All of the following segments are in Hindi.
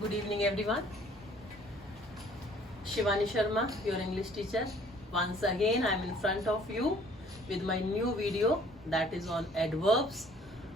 Good evening, everyone. Shivani Sharma, your English teacher. Once again, I am in front of you with my new video that is on adverbs,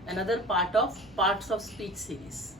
another part of parts of speech series.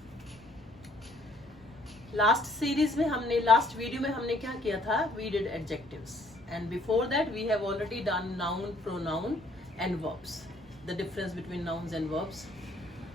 Last video में हमने क्या किया था? We did adjectives, and before that we have already done noun, pronoun, and verbs. The difference between nouns and verbs.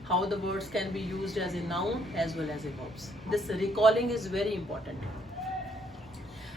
How the words can be used as a noun as well as a verbs. This recalling is very important.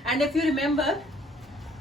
And if you remember,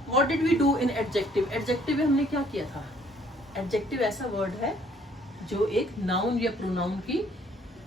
what did we do in adjective? Adjective में हमने क्या किया था? Adjective ऐसा word है जो एक noun या pronoun की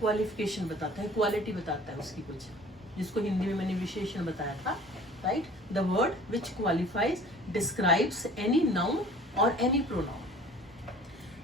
qualification बताता है, quality बताता है उसकी कुछ, जिसको हिंदी में मैंने विशेषण बताया था, right? The word which qualifies, describes any noun or any pronoun.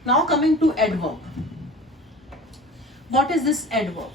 Now coming to adverb. What is this adverb?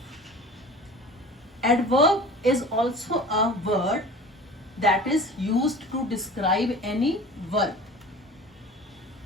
Adverb is also a word that is used to describe any verb.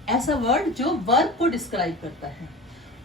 ऐसा word जो verb को describe करता है.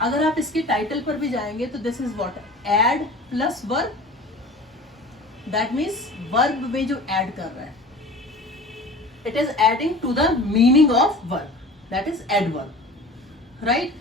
अगर आप इसके टाइटल पर भी जाएंगे तो this is what? Add plus verb. That means verb में जो add कर रहा है. It is adding to the meaning of verb. That is adverb. Right?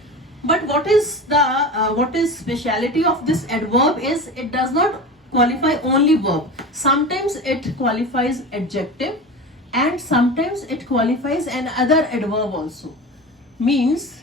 But what is speciality of this adverb is it does not qualify only verb. Sometimes it qualifies adjective and sometimes it qualifies another adverb also. Means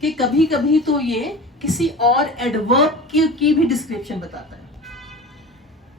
कि कभी कभी तो ये किसी और adverb की भी description बताता है.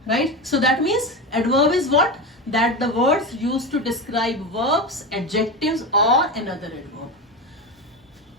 Right? So that means adverb is what? That the words used to describe verbs, adjectives or another adverb.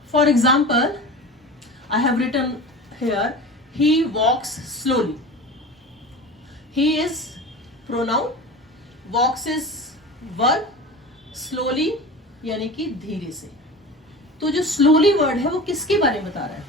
For example, I have written here, he walks slowly. He is pronoun, walks is verb, slowly यानी कि धीरे से. तो जो slowly word है वो किसके बारे में बता रहा है?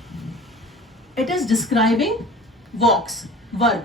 It is describing walks, verb.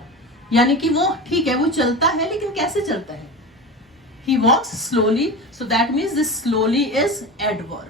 यानी कि वो ठीक है, वो चलता है, लेकिन कैसे चलता है? He walks slowly, so that means this slowly is adverb.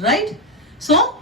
Right? So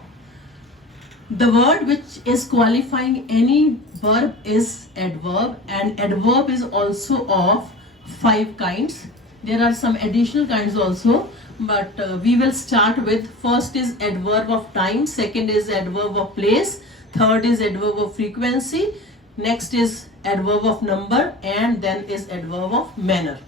the word which is qualifying any verb is adverb, and adverb is also of 5 kinds. There are some additional kinds also, but we will start with first is adverb of time, second is adverb of place, third is adverb of frequency, next is adverb of number, and then is adverb of manner.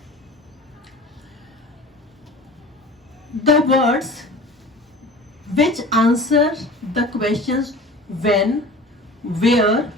The words which answer the questions when, where,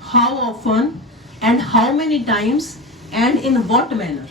how often, and how many times, and in what manner,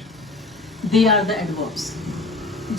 they are the adverbs.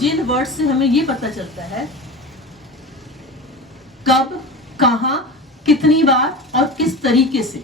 जिन वर्ड से हमें ये पता चलता है कब, कहाँ, कितनी बार और किस तरीके से,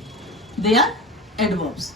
they are adverbs.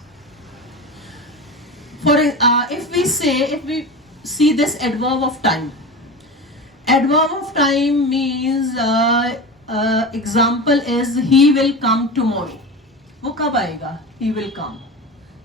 For if we see this adverb of time. Adverb of time means example is he will come tomorrow. वो कब आएगा? He will come.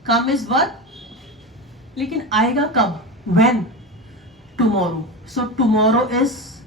Come is verb. लेकिन आएगा कब? When? Tomorrow. So tomorrow is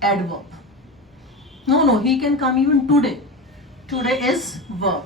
adverb. No, he can come even today. Today is verb.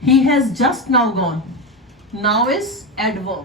He has just now gone. Now is adverb.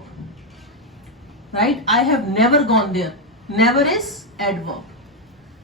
Right? I have never gone there. Never is adverb.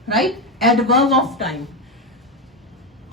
Right? Adverb of time.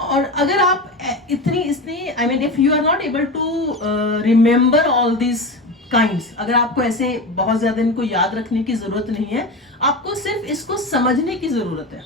और अगर आप इतनी I mean if you are not able to remember all these kinds, अगर आपको ऐसे बहुत ज़्यादा इनको याद रखने की ज़रूरत नहीं है, आपको सिर्फ इसको समझने की ज़रूरत है.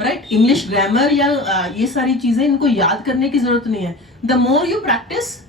Right? English grammar या ये सारी चीज़ें इनको याद करने की ज़रूरत नहीं है. The more you practice,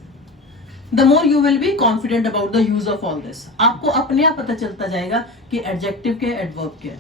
the more you will be confident about the use of all this. आपको अपने आप पता चलता जाएगा कि adjective क्या है, adverb क्या है.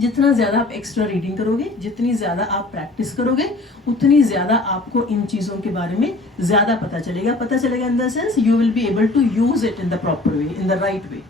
जितना ज़्यादा आप एक्स्ट्रा रीडिंग करोगे, जितनी ज़्यादा आप प्रैक्टिस करोगे, उतनी ज़्यादा आपको इन चीज़ों के बारे में ज़्यादा पता चलेगा in the sense you will be able to use it in the proper way, in the right way.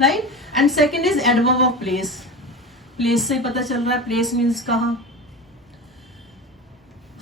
Right? And second is adverb of place. Place से पता चल रहा है, प्लेस मीन्स कहाँ.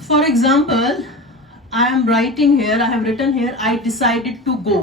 For example, I am writing here, I have written here, I decided to go.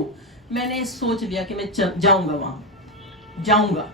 मैंने सोच लिया कि मैं जाऊंगा वहां.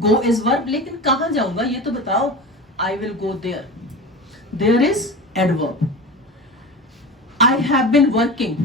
Go is verb, लेकिन कहाँ जाऊंगा ये तो बताओ. I will go there. There is adverb. I have been working,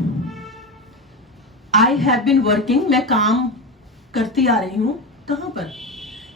I have been working, मैं काम करती आ रही हूं. कहां पर?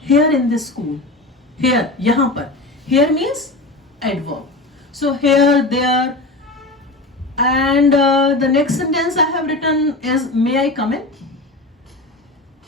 here in this school. here, यहां पर. here means adverb. So here, there, and the next sentence I have written is may I come in.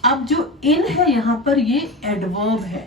अब जो in है यहां पर ये adverb है.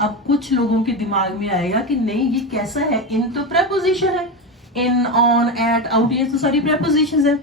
अब कुछ लोगों के दिमाग में आएगा कि नहीं ये कैसा है, in तो preposition है, in, on, at, out ये तो सारी prepositions है.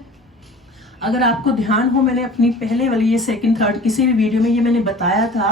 अगर आपको ध्यान हो, मैंने अपनी पहले वाली ये सेकंड थर्ड किसी भी वीडियो में ये मैंने बताया था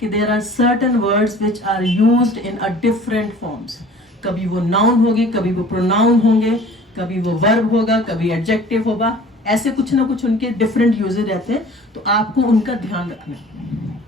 कि there are certain words which are used in a different forms. कभी वो noun होगी, कभी वो pronoun होंगे, कभी वो verb होगा, कभी adjective होगा. ऐसे कुछ ना कुछ उनके different uses रहते हैं, तो आपको उनका ध्यान रखना है.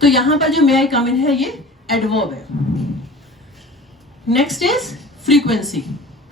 तो यहां पर जो may I come in है ये adverb है. Next is frequency.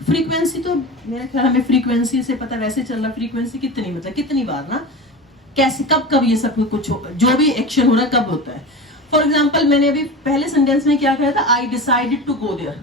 फ्रीक्वेंसी तो मेरे ख्याल हमें फ्रीक्वेंसी से पता वैसे चल रहा, फ्रीक्वेंसी कितनी मतलब कितनी बार ना, कैसे कब कब ये सब कुछ जो भी एक्शन हो रहा है कब होता है. फॉर एग्जाम्पल मैंने अभी पहले सेंटेंस में क्या कहा था, I decided to go there.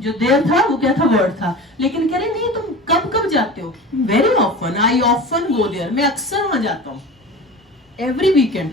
जो देयर था वो क्या था, वर्ड था. लेकिन कह रहे नहीं तुम कब कब जाते हो, very often, I often go there, मैं अक्सर वहां जाता हूँ, एवरी वीकेंड,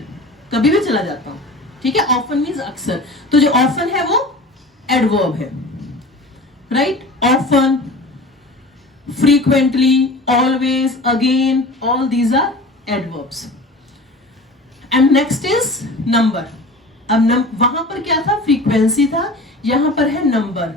कभी भी चला जाता हूँ. ठीक है, ऑफन मीन्स अक्सर. तो जो ऑफन है वो एडवर्ब है. Right? Often, frequently, always, again, all these are adverbs. And next is number. अब वहां पर क्या था, frequency था, यहां पर है number.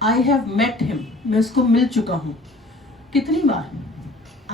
I have met him. मैं उसको मिल चुका हूं. कितनी बार?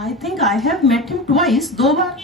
I think I have met him twice. 2 bar.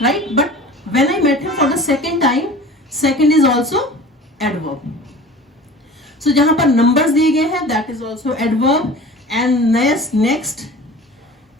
Right? But when I met him for the second time, second is also adverb. So जहां पर numbers दिए गए हैं that is also adverb. And next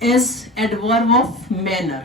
is adverb of manner.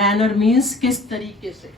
Manner means किस तरीके से,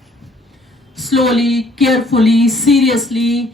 slowly, carefully, seriously.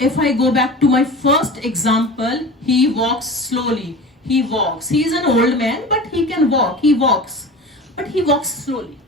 If I go back to my first example, he walks slowly. He walks. He is an old man, but he can walk. He walks, but he walks slowly.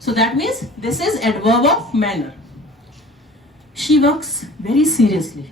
So that means this is adverb of manner. She works very seriously.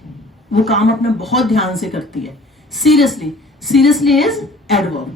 वो काम अपना बहुत ध्यान से करती है. Seriously. Seriously is adverb.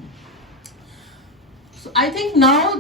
So I think now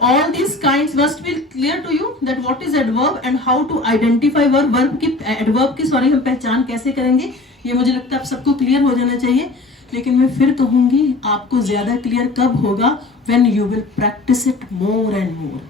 all these kinds must be clear to you that what is adverb and how to identify verb. Verb की adverb की हम पहचान कैसे करेंगे, ये मुझे लगता है आप सबको क्लियर हो जाना चाहिए. लेकिन मैं फिर कहूंगी आपको ज्यादा क्लियर कब होगा, when you will practice it more and more.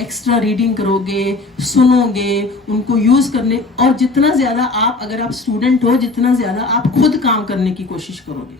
Extra reading करोगे, सुनोगे, उनको यूज करने, और जितना ज्यादा आप, अगर आप स्टूडेंट हो, जितना ज्यादा आप खुद काम करने की कोशिश करोगे.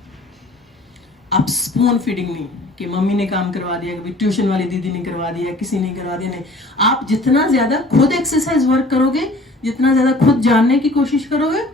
आप स्पून फीडिंग नहीं कि मम्मी ने काम करवा दिया, कभी ट्यूशन वाली दीदी ने करवा दिया, किसी ने करवा दिया, नहीं. आप जितना ज्यादा खुद एक्सरसाइज वर्क करोगे, जितना ज्यादा खुद जानने की कोशिश करोगे,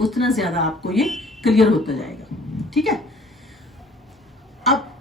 उतना ज्यादा आपको ये क्लियर होता जाएगा. ठीक है. अब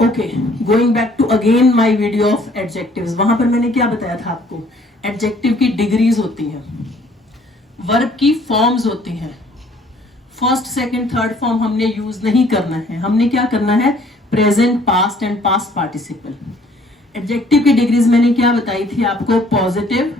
okay, going back to again my video of adjectives. वहां पर मैंने क्या बताया था आपको, एडजेक्टिव की डिग्रीज होती हैं, वर्ब की फॉर्म्स होती हैं. फर्स्ट, सेकंड, थर्ड फॉर्म हमने यूज नहीं करना है. हमने क्या करना है, present, past and past participle. Adjective की डिग्रीज मैंने क्या बताई थी आपको, positive,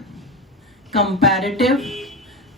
comparative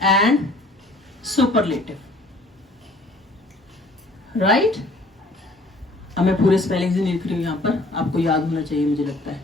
and superlative. Right. अब मैं पूरे स्पेलिंग से नहीं लिख रही हूं, यहां पर आपको याद होना चाहिए मुझे लगता है.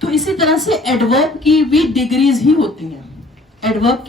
तो इसी तरह से एडवर्ब की भी डिग्रीज ही होती हैं. एडवर्ब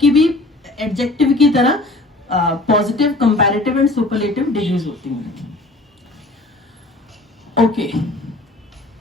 की भी एडजेक्टिव की तरह positive, comparative and superlative degrees होती हैं. ओके,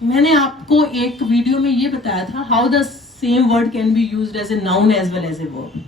मैंने आपको एक वीडियो में ये बताया था how the same word can be used as a noun as well as a verb.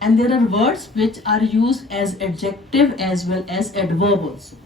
And there are words which are used as adjective as well as adverb also.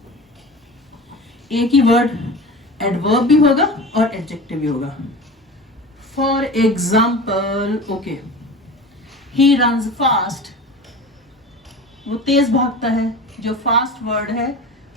एक ही वर्ड एडवर्ब भी होगा और एडजेक्टिव भी होगा. For example, okay, he runs fast, वो तेज भागता है. जो फास्ट वर्ड है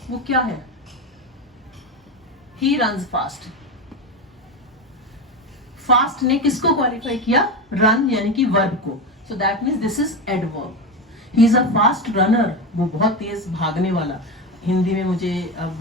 वो क्या है, ही रन्स फास्ट. फास्ट ने किसको क्वालिफाई किया, रन यानी कि वर्ब को. So that means this is adverb. He is a fast runner. वो बहुत तेज भागने वाला. हिंदी में मुझे अब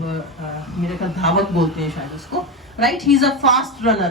मेरे ख्याल धावक बोलते हैं शायद उसको. Right? He is a fast runner.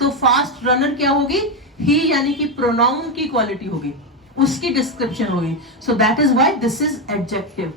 तो fast runner क्या होगी, ही यानी कि प्रोनाउन की क्वालिटी होगी, उसकी डिस्क्रिप्शन होगी, so that is why this is adjective.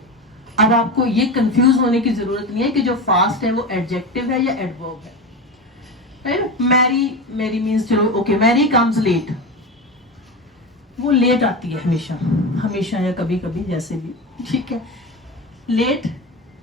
अब आपको ये कंफ्यूज होने की जरूरत नहीं है कि जो फास्ट है वो एडजेक्टिव है या एडवर्ब है। मैरी, मैरी मीन्स चलो ओके, मैरी कम्स लेट, वो लेट आती है हमेशा, हमेशा या कभी कभी जैसे भी, ठीक है। लेट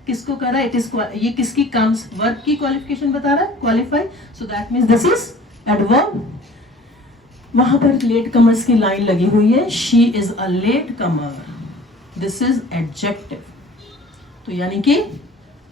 किसको कर रहा है, इट इज, ये किसकी कम्स, वर्ब की क्वालिफिकेशन बता रहा है, qualify, so that means this is adverb. वहां पर लेट कमर्स की लाइन लगी हुई है, she is a latecomer, this is adjective. तो यानी कि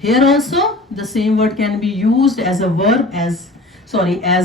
here also the same word can be used as a verb, as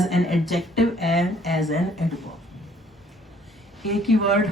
an adjective and as an adverb। एक ही वर्ड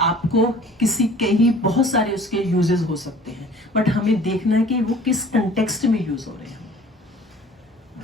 आपको किसी के ही बहुत सारे उसके यूजेस हो सकते हैं, बट हमें देखना है कि वो किस कंटेक्स्ट में यूज हो रहे हैं,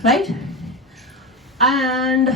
right. And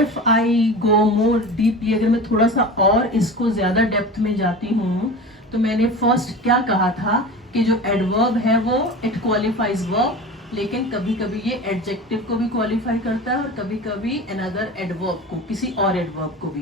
if I go more deeply, अगर मैं थोड़ा सा और इसको ज्यादा डेप्थ में जाती हूँ, तो मैंने फर्स्ट क्या कहा था कि जो एडवर्ब है वो इट क्वालिफाइज वर्ब, लेकिन कभी कभी ये एडजेक्टिव को भी क्वालिफाई करता है और कभी कभी अनदर एडवर्ब को, किसी और एडवर्ब को भी।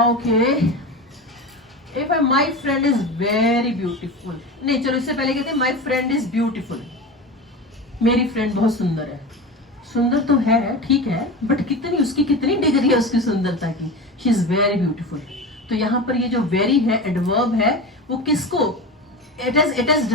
Okay, if my friend is very beautiful, नहीं चलो इससे पहले कहते हैं माय फ्रेंड इज ब्यूटीफुल, मेरी फ्रेंड बहुत सुंदर है। सुंदर तो है, ठीक है, बट कितनी, उसकी कितनी डिग्री है उसकी सुंदरता की, शी इज वेरी ब्यूटीफुल। तो यहाँ पर ये जो वेरी है एडवर्ब है, वो किसको, it is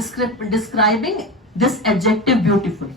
describing this adjective beautiful.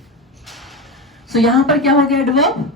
So यहाँ पर क्या हो गया, एडवर्ब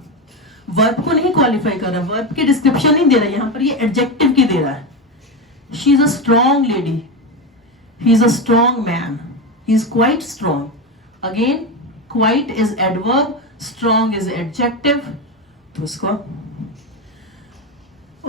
वर्ब को नहीं क्वालिफाई कर रहा, वर्ब की डिस्क्रिप्शन नहीं दे रहा, यहाँ पर ये एडजेक्टिव की दे रहा है। She is a strong lady, he is a strong man, he is quite strong. Again quite is adverb, strong is adjective, तो उसको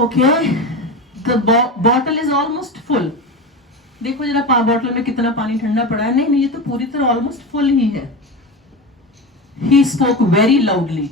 okay. The bottle is almost full, देखो जरा बॉटल में कितना पानी ठंडा पड़ा है, नहीं ये तो पूरी तरह ऑलमोस्ट फुल ही है। He spoke very loudly,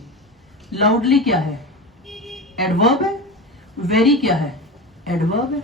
loudly क्या है, एडवर्ब है, very क्या है, एडवर्ब है।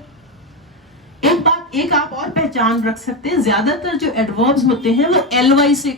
एक बात, एक आप और पहचान रख सकते हैं, ज्यादातर जो एडवर्ब्स होते हैं वो ly से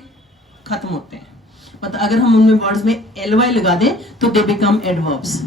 खत्म होते हैं, मतलब अगर हम उनमें वर्ड्स में ly लगा दें तो दे बिकम एडवर्ब्स,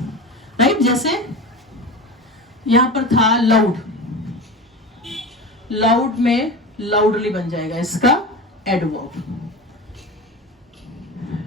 राइट। जैसे यहां पर था लाउड, लाउड में लाउडली बन जाएगा इसका adverb,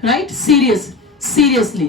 right. Serious, seriously,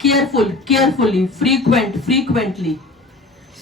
careful, carefully, frequent, frequently,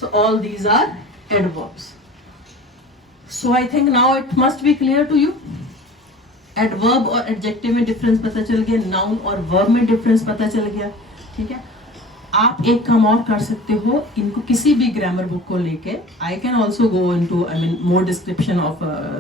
so all these are adverbs. So I think now it must be clear to you. Adverb और एडजेक्टिव में डिफरेंस पता चल गया, नाउन और वर्ब में डिफरेंस पता चल गया, ठीक है। आप एक काम और कर सकते हो, इनको किसी भी ग्रामर बुक को लेके, I can also go into, I mean more description of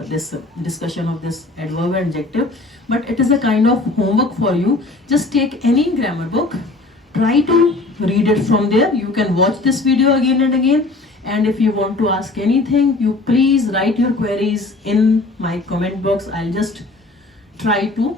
this discussion of this adverb and adjective, but it is a kind of homework for you. Just take any grammar book, try to read it from there. You can watch this video again and again, and if you want to ask anything, you please write your queries in my comment box. I'll just try to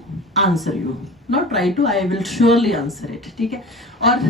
answer you, not try to, I will surely answer it, ठीक है। और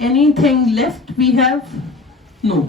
anything left we have? No.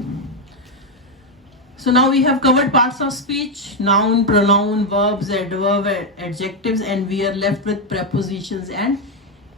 So now we have covered parts of speech: noun, pronoun, verbs, adverb, adjectives, and we are left with prepositions and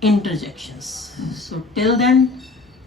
interjections. So till then,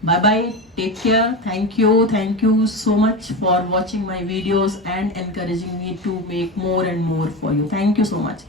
bye bye, take care, thank you so much for watching my videos and encouraging me to make more and more for you. Thank you so much.